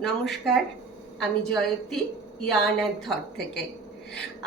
নমস্কার, আমি Jayati yarn and thought থেকে।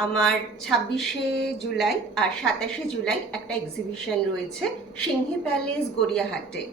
আমার 26শে জুলাই আর 27শে জুলাই একটা এক্সিবিশন রয়েছে সিংহি প্যালেস গড়িয়াহাটে।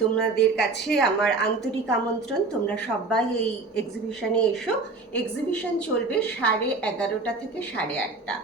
তোমাদের কাছে আমার আন্তরিক আমন্ত্রণ, তোমরা সবাই এই এক্সিবিশনে এসো। এক্সিবিশন চলবে 11:30 থেকে 8:30।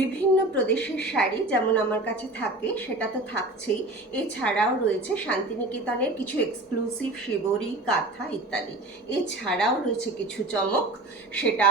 বিভিন্ন প্রদেশের শাড়ি যেমন আমার কাছে থাকে সেটা তো থাকছেই, এছাড়াও রয়েছে শান্তিনিকেতনের কিছু এক্সক্লুসিভ শিবরি, কাঁথা ইত্যাদি। এছাড়াও রয়েছে কিছু চমক, সেটা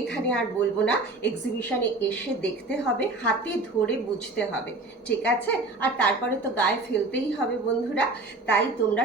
এখানে আর বলবো না, এক্সিবিশনে এসে দেখতে হবে, হাতে ধরে বুঝতে হবে, ঠিক আছে? আর তারপরে তো গায়ে ফেলতেই হবে বন্ধুরা। তাই তোমরা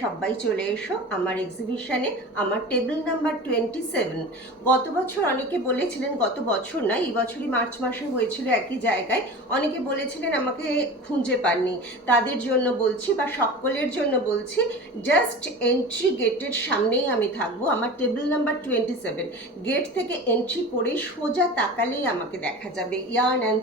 সবাই চলে এসো আমার এক্সিবিশনে। আমার টেবিল নাম্বার 27। গত বছর অনেকে বলেছিলেন, গত বছর না, এই বছরই মার্চ মাসে হয়েছিল একই জায়গায়, অনেকে বলেছিলেন আমাকে খুঁজে পাননি। তাদের জন্য বলছি বা সকলের জন্য বলছি, জাস্ট এন্ট্রি গেটের সামনেই আমি থাকবো। আমার টেবিল নাম্বার 27, গেট থেকে এন্ট্রি করে সোজা তাকালেই আমাকে দেখা যাবে, ইয়ার্ন অ্যান্ড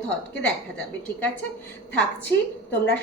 থটকে দেখা যাবে, ঠিক আছে? থাকছি, তোমরা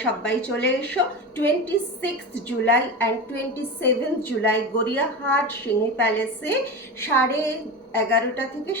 সবাই চলে এসো। 26 জুলাই অ্যান্ড 27 জুলাই গড়িয়াহাট সিংহি প্যালেসে 11:30 থেকে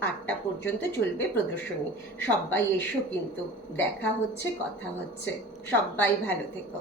8:30 পর্যন্ত চলবে প্রদর্শনী। সবাই এসো, কিন্তু দেখা হচ্ছে, কথা হচ্ছে। সবাই ভালো থেকো।